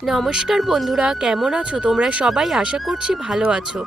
নমস্কার বন্ধুরা, কেমন আছো তোমরা সবাই? আশা করছি ভালো আছো।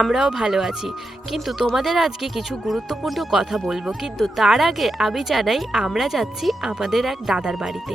আমরাও ভালো আছি। কিন্তু তোমাদের আজকে কিছু গুরুত্বপূর্ণ কথা বলবো, কিন্তু তার আগে আমি জানাই আমরা যাচ্ছি আমাদের এক দাদার বাড়িতে।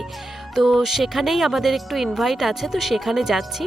তো সেখানেই আমাদের একটু ইনভাইট আছে, তো সেখানে যাচ্ছি।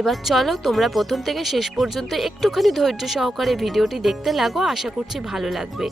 এবার চলো তোমরা প্রথম থেকে শেষ পর্যন্ত একটুখানি ধৈর্য সহকারে ভিডিওটি দেখতে লাগো, আশা করছি ভালো লাগবে।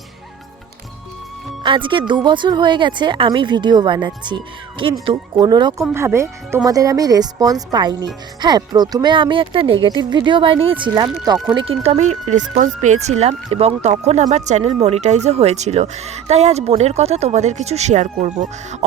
আজকে 2 বছর হয়ে গেছে আমি ভিডিও বানাচ্ছি, কিন্তু কোনো রকমভাবে তোমাদের আমি রেসপন্স পাইনি। হ্যাঁ, প্রথমে আমি একটা নেগেটিভ ভিডিও বানিয়েছিলাম, তখনই কিন্তু আমি রেসপন্স পেয়েছিলাম এবং তখন আমার চ্যানেল মনিটাইজও হয়েছিল। তাই আজ বোনের কথা তোমাদের কিছু শেয়ার করব।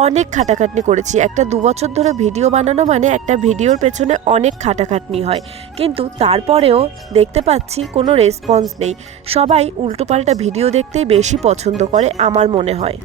অনেক খাটাখাটনি করেছি। একটা 2 বছর ধরে ভিডিও বানানো মানে একটা ভিডিওর পেছনে অনেক খাটাখাটনি হয়, কিন্তু তারপরেও দেখতে পাচ্ছি কোনো রেসপন্স নেই। সবাই উল্টোপাল্টা ভিডিও দেখতেই বেশি পছন্দ করে আমার মনে হয়।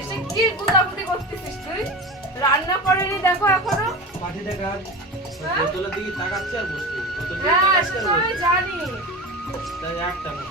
এসে কি গুতাগুতি করতেছিস তুই? রান্না করেনি দেখো এখনো। পাঠিয়ে দেখা হ্যাঁ? বোতলের দিকে তাকাচ্ছে আর বসছে বোতল দিকে হ্যাঁ, তাকাচ্ছে সেটা আর আমি বসছে জানি। তাই একটা না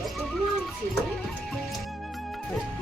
কতগুলো আনছিস রে?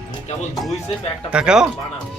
আমি কেবল ধুইছে প্যাকটা তাকাও। বানাবো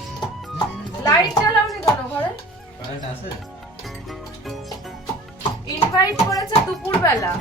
লাইট জ্বালাওনি কেন ঘরে? কারেন্ট আছে ইনভাইট করেছে দুপুরবেলা,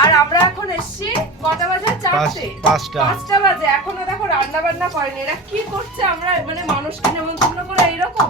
আর আমরা এখন এসেছি কটা বাজে? 4টে। 5টা 5টা বাজে, এখনো দেখো রান্না বান্না করেনি। এরা কি করছে? আমরা মানে মানুষকে নেমন্তন্ন করে এইরকম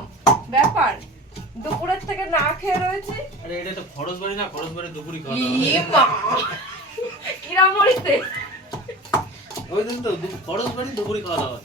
ব্যাপার? দুপুরের থেকে না খেয়ে রয়েছে। আরে এটা তো খরচ বাড়ি না, খরচ বাড়ি দুপুরি খাওয়া ইয়ে মা, কিরা মরিতে। ওই দিন তো খরচ বাড়ি দুপুরি খাওয়া দাওয়া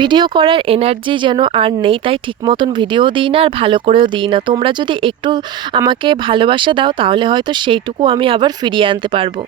ভিডিও করার এনার্জি যেন আর নেই, তাই ঠিক মতন ভিডিও দিই না আর ভালো করেও দিই না। তোমরা যদি একটু আমাকে ভালোবাসা দাও তাহলে হয়তো সেইটুকু আমি আবার ফিরিয়ে আনতে পারবো।